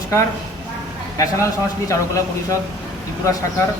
নমস্কার। ন্যাশনাল সংস্কৃতি চারুকলা পরিষদ ত্রিপুরা শাখার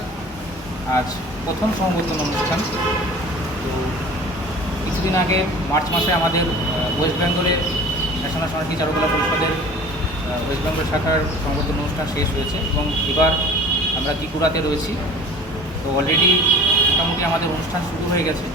আজ প্রথম সমাবর্তন অনুষ্ঠান। তো কিছুদিন আগে মার্চ মাসে আমাদের ওয়েস্ট বেঙ্গলের ন্যাশনাল সংস্কৃতি চারুকলা পরিষদের ওয়েস্ট বেঙ্গল শাখার সমাবর্তন অনুষ্ঠান শেষ হয়েছে এবং এবার আমরা ত্রিপুরাতে রয়েছি। তো অলরেডি মোটামুটি আমাদের অনুষ্ঠান শুরু হয়ে গেছে।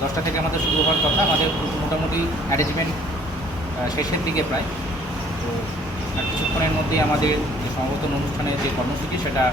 10টা থেকে আমাদের শুরু হওয়ার কথা। আমাদের মোটামুটি অ্যারেঞ্জমেন্ট শেষের দিকে প্রায়। তো আর কিছুক্ষণের মধ্যেই আমাদের যে সমাবর্তন অনুষ্ঠানের যে কর্মসূচি সেটা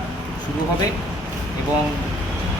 শুরু হবে এবং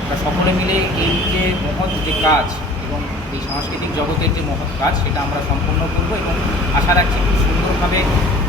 আমরা সকলে মিলে এই যে মহৎ যে কাজ এবং এই সাংস্কৃতিক জগতের যে মহৎ কাজ সেটা আমরা সম্পন্ন করব এবং আশা রাখছি খুব সুন্দরভাবে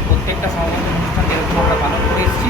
প্রত্যেকটা সমাবর্তন অনুষ্ঠান যেরকম আমরা পালন করে এসেছি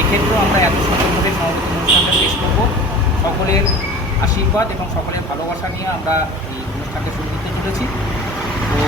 এক্ষেত্রেও আমরা এত সুন্দরভাবে সমাবর্তন অনুষ্ঠানটা শেষ করব। সকলের আশীর্বাদ এবং সকলের ভালোবাসা নিয়ে আমরা এই অনুষ্ঠানকে শুরু করতে চলেছি। তো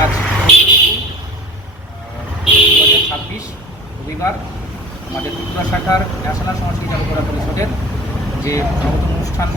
আজ 2026 রবিবার আমাদের ত্রিপুরা শাখার ন্যাশনাল সংস্কৃতি চারুকলা পরিষদের যে সমাবর্তন অনুষ্ঠান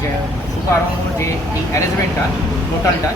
যে শুভ আরম্ভ যে এই অ্যারেঞ্জমেন্টটা টোটালটা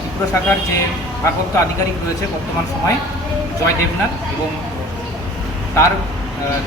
ত্রিপুরা শাখার যে ভারপ্রাপ্ত আধিকারিক রয়েছে বর্তমান সময়ে জয় দেবনাথ এবং তার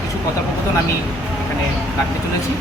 কিছু কথোপকথন আমি এখানে রাখতে চলেছি।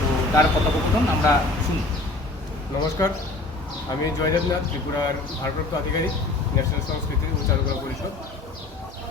তো তার কথোপকথন আমরা শুনি। নমস্কার, আমি জয় দেবনাথ, ত্রিপুরার ভারপ্রাপ্ত আধিকারিক ন্যাশনাল সংস্কৃতি ও চারুকলা পরিষদ।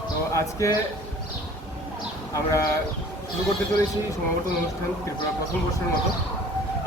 তো আজকে আমরা শুরু করতে চলেছি সমাবর্তন অনুষ্ঠান ত্রিপুরার প্রথম বর্ষের মতো।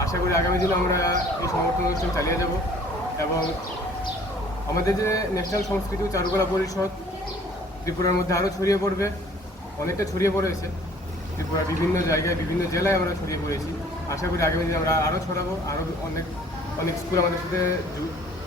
আশা করি আগামী দিনে আমরা এই সমাবর্তন অনুষ্ঠান চালিয়ে যাব এবং আমাদের যে ন্যাশনাল সংস্কৃতি ও চারুকলা পরিষদ ত্রিপুরার মধ্যে আরও ছড়িয়ে পড়বে, অনেকটা ছড়িয়ে পড়েছে ত্রিপুরার বিভিন্ন জায়গায়, বিভিন্ন জেলায় আমরা ছড়িয়ে পড়েছি। আশা করি আগামী দিনে আমরা আরও ছড়াবো, আরও অনেক স্কুল আমাদের সাথে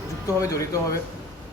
যুক্ত হবে, জড়িত হবে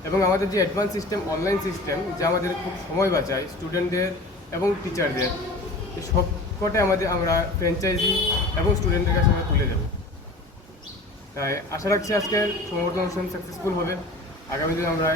এবং আমাদের যে অ্যাডভান্স সিস্টেম, অনলাইন সিস্টেম, যা আমাদের খুব সময় বাঁচায় স্টুডেন্টদের এবং টিচারদের, এই সবকটে আমরা ফ্র্যাঞ্চাইজি এবং স্টুডেন্টদের কাছে আমরা তুলে দেবো। তাই আশা রাখছি আজকের সমাবর্তন অনুষ্ঠান সাকসেসফুল হবে। আগামী দিনে আমরা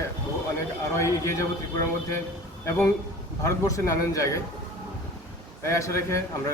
আরও এগিয়ে যাব ত্রিপুরার মধ্যে এবং ভারতবর্ষের নানান জায়গায়। তাই আশা রেখে আমরা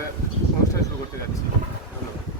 অনুষ্ঠান শুরু করতে যাচ্ছি। ধন্যবাদ।